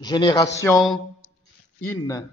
Génération in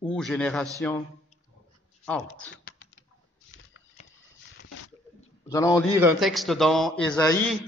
ou génération out. Nous allons lire un texte dans Ésaïe,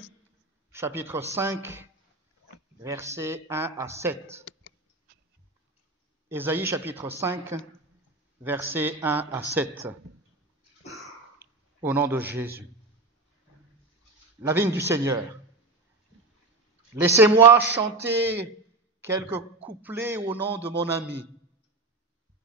chapitre 5, versets 1 à 7. Ésaïe, chapitre 5, versets 1 à 7. Au nom de Jésus. La vigne du Seigneur. Laissez-moi chanter quelques couplets au nom de mon ami.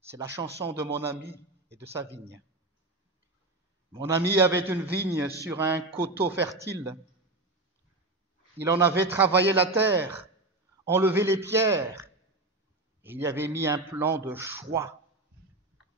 C'est la chanson de mon ami et de sa vigne. Mon ami avait une vigne sur un coteau fertile. Il en avait travaillé la terre, enlevé les pierres. Il y avait mis un plan de choix,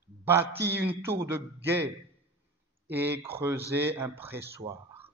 bâti une tour de guet et creusé un pressoir.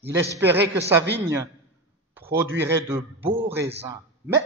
Il espérait que sa vigne produirait de beaux raisins, mais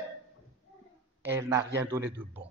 elle n'a rien donné de bon.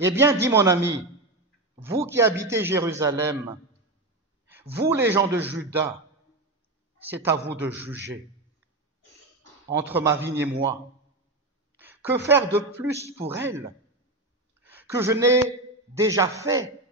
Eh bien, dit mon ami, vous qui habitez Jérusalem, vous les gens de Juda, c'est à vous de juger entre ma vigne et moi. Que faire de plus pour elle que je n'ai déjà fait?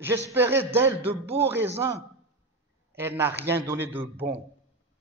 J'espérais d'elle de beaux raisins. Elle n'a rien donné de bon.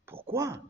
Pourquoi?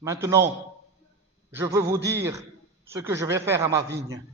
Maintenant, je veux vous dire ce que je vais faire à ma vigne.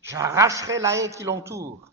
J'arracherai la haie qui l'entoure,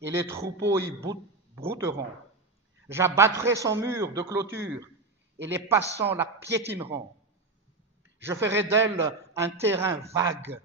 et les troupeaux y brouteront. J'abattrai son mur de clôture, et les passants la piétineront. Je ferai d'elle un terrain vague.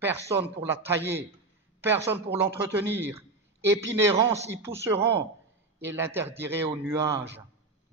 Personne pour la tailler, personne pour l'entretenir. Épinérons y pousseront, et l'interdirai aux nuages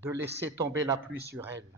de laisser tomber la pluie sur elle.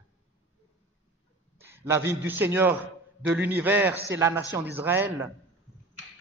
La vigne du Seigneur de l'univers, c'est la nation d'Israël.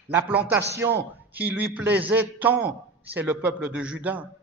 La plantation qui lui plaisait tant, c'est le peuple de Juda.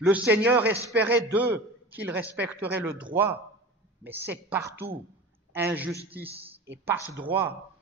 Le Seigneur espérait d'eux qu'ils respecteraient le droit, mais c'est partout injustice et passe-droit.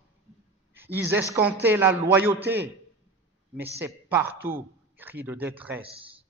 Ils escomptaient la loyauté, mais c'est partout cri de détresse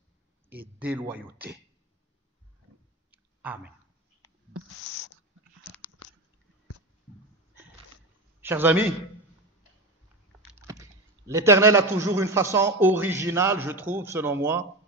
et déloyauté. Amen. Chers amis, l'Éternel a toujours une façon originale, je trouve, selon moi,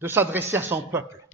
de s'adresser à son peuple.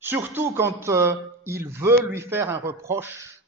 Surtout quand il veut lui faire un reproche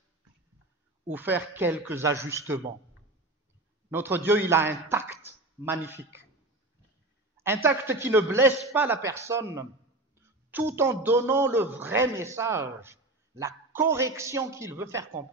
ou faire quelques ajustements. Notre Dieu, il a un tact magnifique. Un tact qui ne blesse pas la personne, tout en donnant le vrai message, la correction qu'il veut faire comprendre.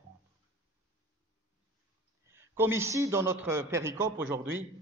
Comme ici, dans notre péricope aujourd'hui,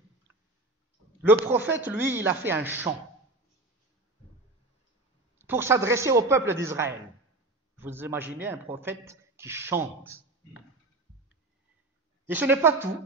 le prophète, lui, il a fait un chant pour s'adresser au peuple d'Israël. Vous imaginez un prophète qui chante. Et ce n'est pas tout.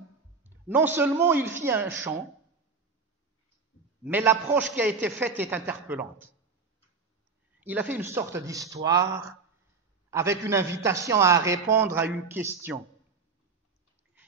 Non seulement il fit un chant, mais l'approche qui a été faite est interpellante. Il a fait une sorte d'histoire avec une invitation à répondre à une question.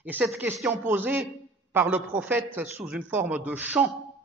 Et cette question posée par le prophète sous une forme de chant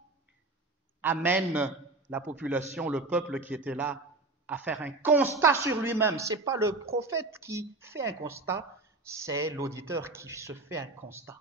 amène la population, le peuple qui était là, à faire un constat sur lui-même. Ce n'est pas le prophète qui fait un constat, c'est l'auditeur qui se fait un constat.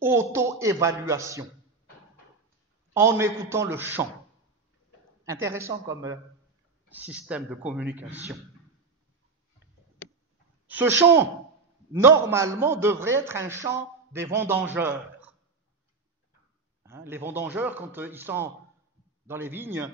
Auto-évaluation en écoutant le chant. Intéressant comme système de communication. Ce chant, normalement, devrait être un chant des vendangeurs. Les vendangeurs, quand ils sont dans les vignes,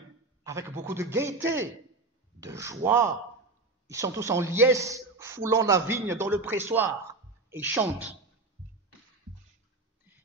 avec beaucoup de gaieté, de joie. Ils sont tous en liesse, foulant la vigne dans le pressoir, et ils chantent.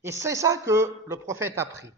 Et c'est ça que le prophète a pris.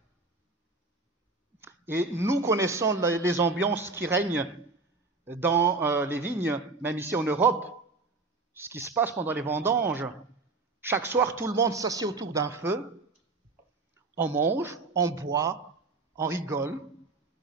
Et nous connaissons les ambiances qui règnent dans les vignes, même ici en Europe, ce qui se passe pendant les vendanges. Chaque soir, tout le monde s'assied autour d'un feu, on mange, on boit, on rigole,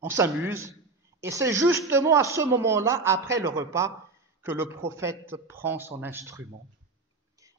on s'amuse. Et c'est justement à ce moment-là, après le repas, que le prophète prend son instrument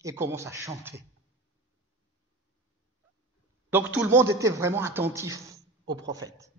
et commence à chanter. Donc tout le monde était vraiment attentif au prophète.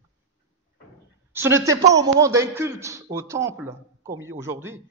Ce n'était pas au moment d'un culte au temple, comme aujourd'hui,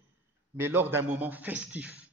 mais lors d'un moment festif.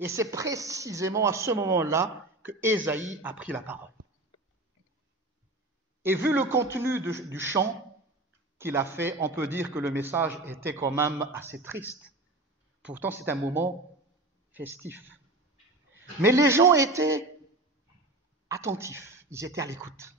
Et c'est précisément à ce moment-là que Ésaïe a pris la parole. Et vu le contenu du chant qu'il a fait, on peut dire que le message était quand même assez triste. Pourtant, c'est un moment festif. Mais les gens étaient attentifs, ils étaient à l'écoute.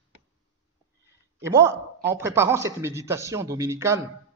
Et moi, en préparant cette méditation dominicale,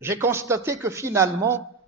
j'ai constaté que finalement,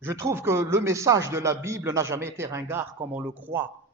je trouve que le message de la Bible n'a jamais été ringard comme on le croit.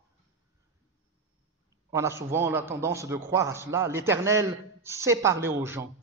On a souvent la tendance de croire à cela. L'Éternel sait parler aux gens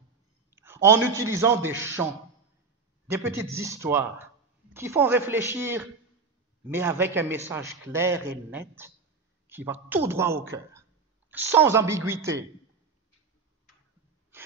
en utilisant des chants, des petites histoires qui font réfléchir, mais avec un message clair et net qui va tout droit au cœur, sans ambiguïté.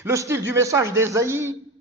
Le style du message d'Ésaïe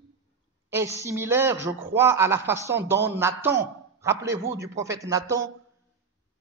est similaire, je crois, à la façon dont Nathan, rappelez-vous du prophète Nathan,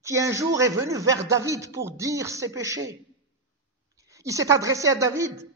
qui un jour est venu vers David pour dire ses péchés. Il s'est adressé à David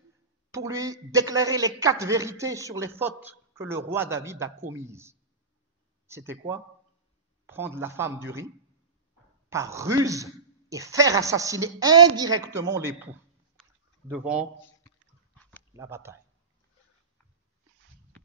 pour lui déclarer les 4 vérités sur les fautes que le roi David a commises. C'était quoi? Prendre la femme d'Uri par ruse et faire assassiner indirectement l'époux devant la bataille.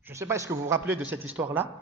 Je ne sais pas, est-ce que vous vous rappelez de cette histoire-là?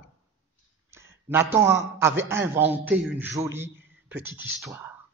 Nathan avait inventé une jolie petite histoire.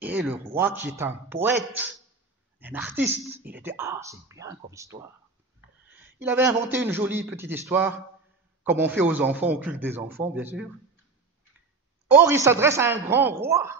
Et le roi, qui est un poète, un artiste, il était « Ah, c'est bien comme histoire ». Il avait inventé une jolie petite histoire, comme on fait aux enfants, au culte des enfants, bien sûr. Or, il s'adresse à un grand roi,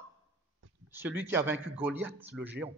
celui qui a vaincu Goliath, le géant.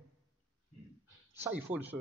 Ça, il faut se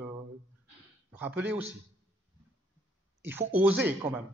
rappeler aussi. Il faut oser quand même.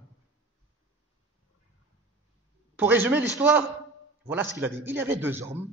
Pour résumer l'histoire, voilà ce qu'il a dit. Il y avait 2 hommes,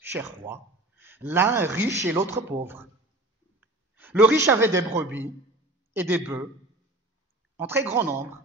cher roi, l'un riche et l'autre pauvre. Le riche avait des brebis et des bœufs en très grand nombre,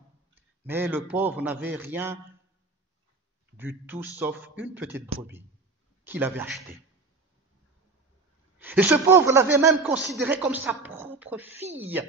mais le pauvre n'avait rien du tout sauf une petite brebis qu'il avait achetée. Et ce pauvre l'avait même considérée comme sa propre fille,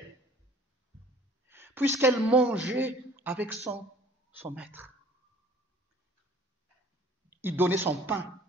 puisqu'elle mangeait avec son maître. Il donnait son pain.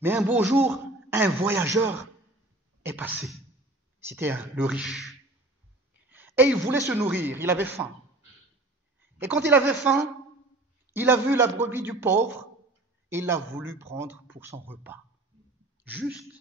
Mais un beau jour, un voyageur est passé. C'était le riche. Et il voulait se nourrir, il avait faim. Et quand il avait faim, il a vu la brebis du pauvre et il l'a voulu prendre pour son repas. Juste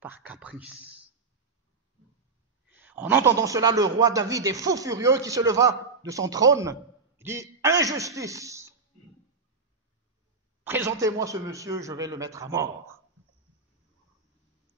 par caprice. En entendant cela, le roi David est fou furieux qui se leva de son trône. Il dit « Injustice ! Présentez-moi ce monsieur, je vais le mettre à mort. »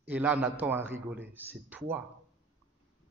Et là, Nathan a rigolé. « C'est toi,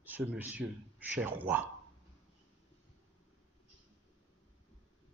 ce monsieur, cher roi. »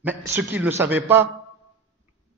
Mais ce qu'il ne savait pas,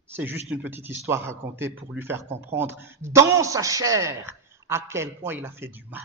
c'est juste une petite histoire racontée pour lui faire comprendre dans sa chair à quel point il a fait du mal.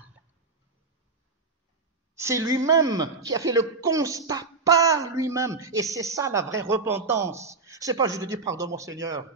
C'est lui-même qui a fait le constat par lui-même. Et c'est ça la vraie repentance. C'est pas juste de dire pardonne-moi Seigneur,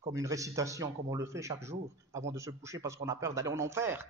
comme une récitation, comme on le fait chaque jour avant de se coucher parce qu'on a peur d'aller en enfer.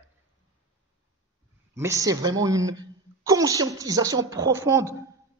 Mais c'est vraiment une conscientisation profonde.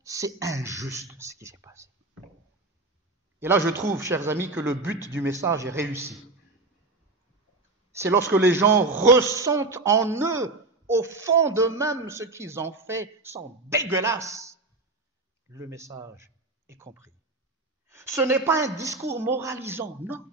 C'est injuste ce qui s'est passé. Et là, je trouve, chers amis, que le but du message est réussi. C'est lorsque les gens ressentent en eux, au fond d'eux-mêmes, ce qu'ils ont fait sont dégueulasses. Le message est compris. Ce n'est pas un discours moralisant, non.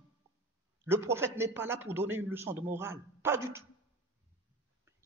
Le prophète n'est pas là pour donner une leçon de morale, pas du tout.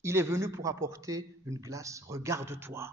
Il est venu pour apporter une glace. Regarde-toi.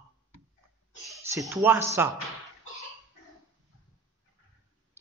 C'est toi ça.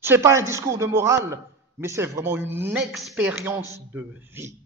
Ce n'est pas un discours de morale, mais c'est vraiment une expérience de vie.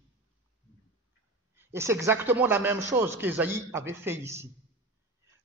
Et c'est exactement la même chose qu'Ésaïe avait fait ici.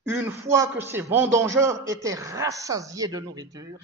Une fois que ces vendangeurs étaient rassasiés de nourriture,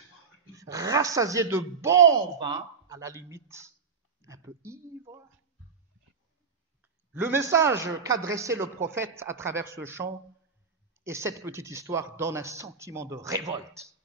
rassasiés de bon vin, à la limite un peu ivre, le message qu'adressait le prophète à travers ce chant et cette petite histoire donne un sentiment de révolte.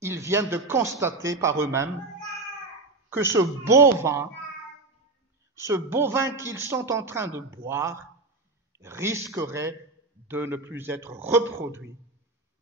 Ils viennent de constater par eux-mêmes que ce beau vin qu'ils sont en train de boire risquerait de ne plus être reproduit,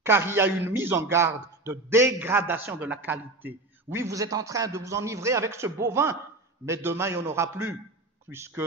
car il y a une mise en garde de dégradation de la qualité. Oui, vous êtes en train de vous enivrer avec ce beau vin, mais demain il n'y en aura plus, puisque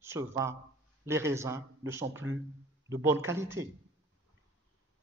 ce vin, les raisins, ne sont plus de bonne qualité.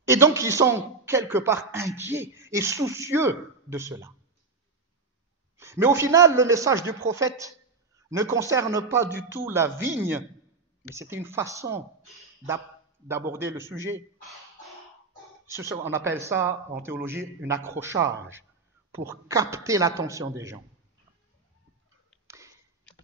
Et donc ils sont quelque part inquiets et soucieux de cela. Mais au final, le message du prophète ne concerne pas du tout la vigne, mais c'était une façon d'aborder le sujet. On appelle ça en théologie un accrochage pour capter l'attention des gens.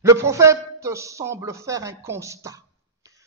Le prophète semble faire un constat,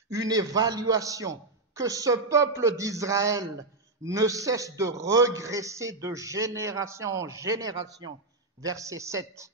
une évaluation, que ce peuple d'Israël ne cesse de regresser de génération en génération. Verset 7.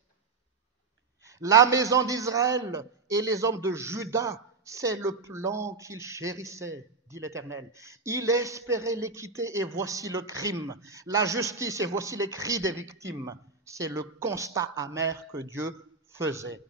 La maison d'Israël et les hommes de Juda, c'est le plan qu'ils chérissaient, dit l'Éternel. Il espérait l'équité et voici le crime, la justice et voici les cris des victimes. C'est le constat amer que Dieu faisait.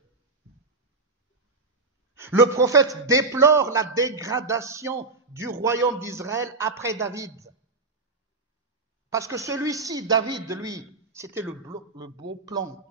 Le prophète déplore la dégradation du royaume d'Israël après David. Parce que celui-ci, David, lui, c'était le beau plan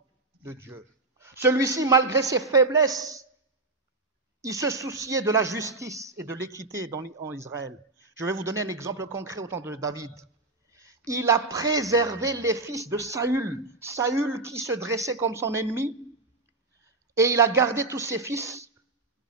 de Dieu. Celui-ci, malgré ses faiblesses, il se souciait de la justice et de l'équité en Israël. Je vais vous donner un exemple concret au temps de David. Il a préservé les fils de Saül, Saül qui se dressait comme son ennemi, et il a gardé tous ses fils.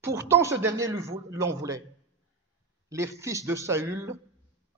Pourtant, ce dernier l'en voulait. Les fils de Saül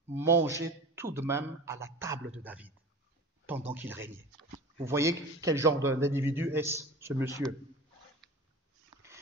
mangeaient tout de même à la table de David pendant qu'il régnait. Vous voyez quel genre d'individu est ce monsieur.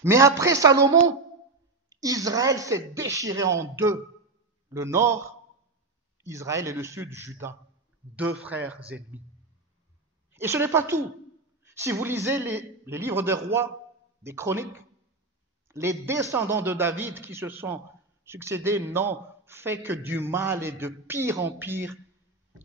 Mais après Salomon, Israël s'est déchiré en deux. Le nord, Israël, et le sud, Juda. Deux frères ennemis. Et ce n'est pas tout. Si vous lisez les livres des rois, des chroniques, les descendants de David qui se sont succédés n'ont fait que du mal et de pire en pire.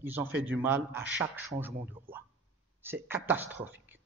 Ils ont fait du mal à chaque changement de roi. C'est catastrophique.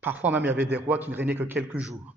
Parfois même, il y avait des rois qui ne régnaient que quelques jours.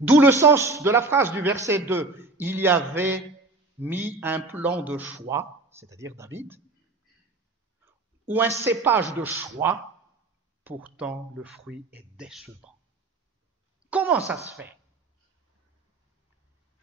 D'où le sens de la phrase du verset 2. Il y avait mis un plan de choix, c'est-à-dire David, ou un cépage de choix, pourtant le fruit est décevant. Comment ça se fait?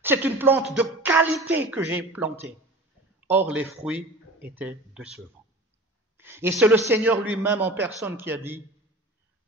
C'est une plante de qualité que j'ai plantée. Or, les fruits étaient décevants. Et c'est le Seigneur lui-même en personne qui a dit,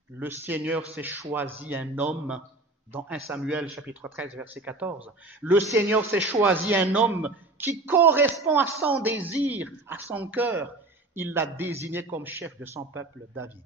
le Seigneur s'est choisi un homme, dans 1 Samuel chapitre 13 verset 14, le Seigneur s'est choisi un homme qui correspond à son désir, à son cœur. Il l'a désigné comme chef de son peuple, David.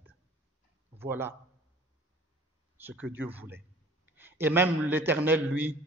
Voilà ce que Dieu voulait. Et même l'Éternel, lui,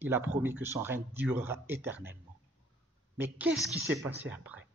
il a promis que son règne durera éternellement. Mais qu'est-ce qui s'est passé après?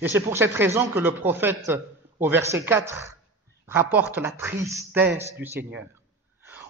Et c'est pour cette raison que le prophète, au verset 4, rapporte la tristesse du Seigneur,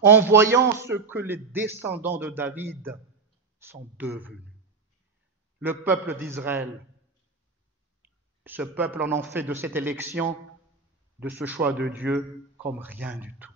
en voyant ce que les descendants de David sont devenus. Le peuple d'Israël, ce peuple en fait de cette élection, de ce choix de Dieu, comme rien du tout.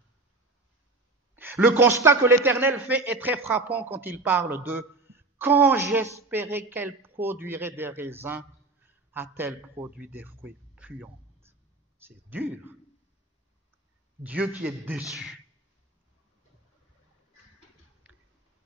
Le constat que l'Éternel fait est très frappant quand il parle de « Quand j'espérais qu'elle produirait des raisins, a-t-elle produit des fruits puants ?» C'est dur. Dieu qui est déçu.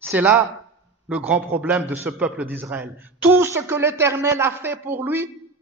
C'est là le grand problème de ce peuple d'Israël. Tout ce que l'Éternel a fait pour lui,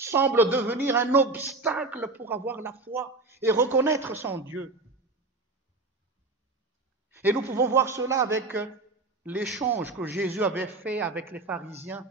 semble devenir un obstacle pour avoir la foi et reconnaître son Dieu. Et nous pouvons voir cela avec l'échange que Jésus avait fait avec les pharisiens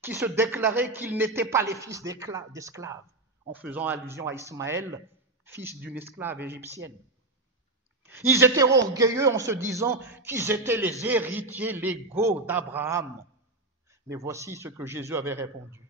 qui se déclaraient qu'ils n'étaient pas les fils d'esclaves, en faisant allusion à Ismaël, fils d'une esclave égyptienne. Ils étaient orgueilleux en se disant qu'ils étaient les héritiers légaux d'Abraham. Mais voici ce que Jésus avait répondu.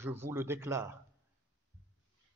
Je vous le déclare,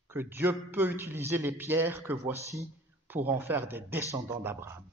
que Dieu peut utiliser les pierres que voici pour en faire des descendants d'Abraham.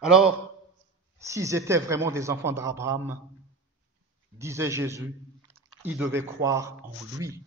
Alors, s'ils étaient vraiment des enfants d'Abraham, disait Jésus, ils devaient croire en lui.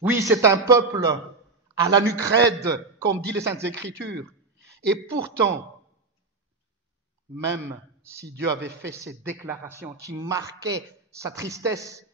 Oui, c'est un peuple à la nuque raide, comme dit les Saintes Écritures. Et pourtant, même si Dieu avait fait ces déclarations qui marquaient sa tristesse,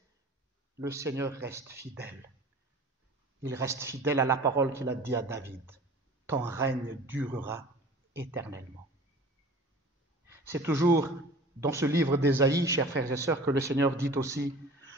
le Seigneur reste fidèle. Il reste fidèle à la parole qu'il a dit à David. Ton règne durera éternellement. C'est toujours dans ce livre d'Ésaïe, chers frères et sœurs, que le Seigneur dit aussi,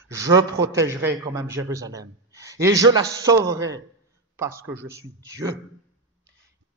je protégerai quand même Jérusalem et je la sauverai parce que je suis Dieu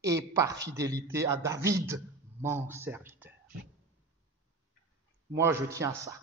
et par fidélité à David, mon serviteur. Moi, je tiens à ça.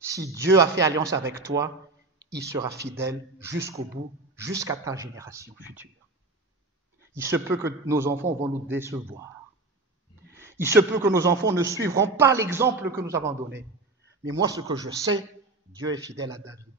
Si Dieu a fait alliance avec toi, il sera fidèle jusqu'au bout, jusqu'à ta génération future. Il se peut que nos enfants vont nous décevoir. Il se peut que nos enfants ne suivront pas l'exemple que nous avons donné. Mais moi, ce que je sais, Dieu est fidèle à David.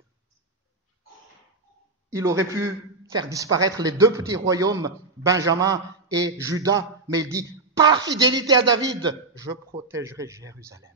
Il aurait pu faire disparaître les deux petits royaumes, Benjamin et Juda, mais il dit, par fidélité à David, je protégerai Jérusalem.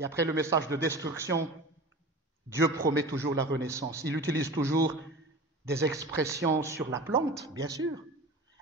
Et après le message de destruction, Dieu promet toujours la renaissance. Il utilise toujours des expressions sur la plante, bien sûr.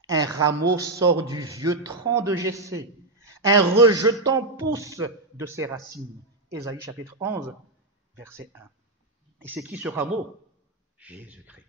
Un rameau sort du vieux tronc de Jessé. Un rejeton pousse de ses racines. Ésaïe chapitre 11, verset 1. Et c'est qui ce rameau? Jésus-Christ.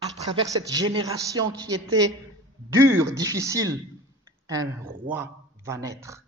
À travers cette génération qui était dure, difficile, un roi va naître.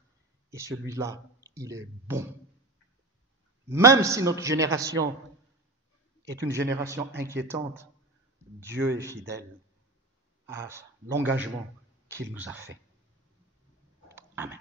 Et celui-là, il est bon. Même si notre génération est une génération inquiétante, Dieu est fidèle à l'engagement qu'il nous a fait. Amen.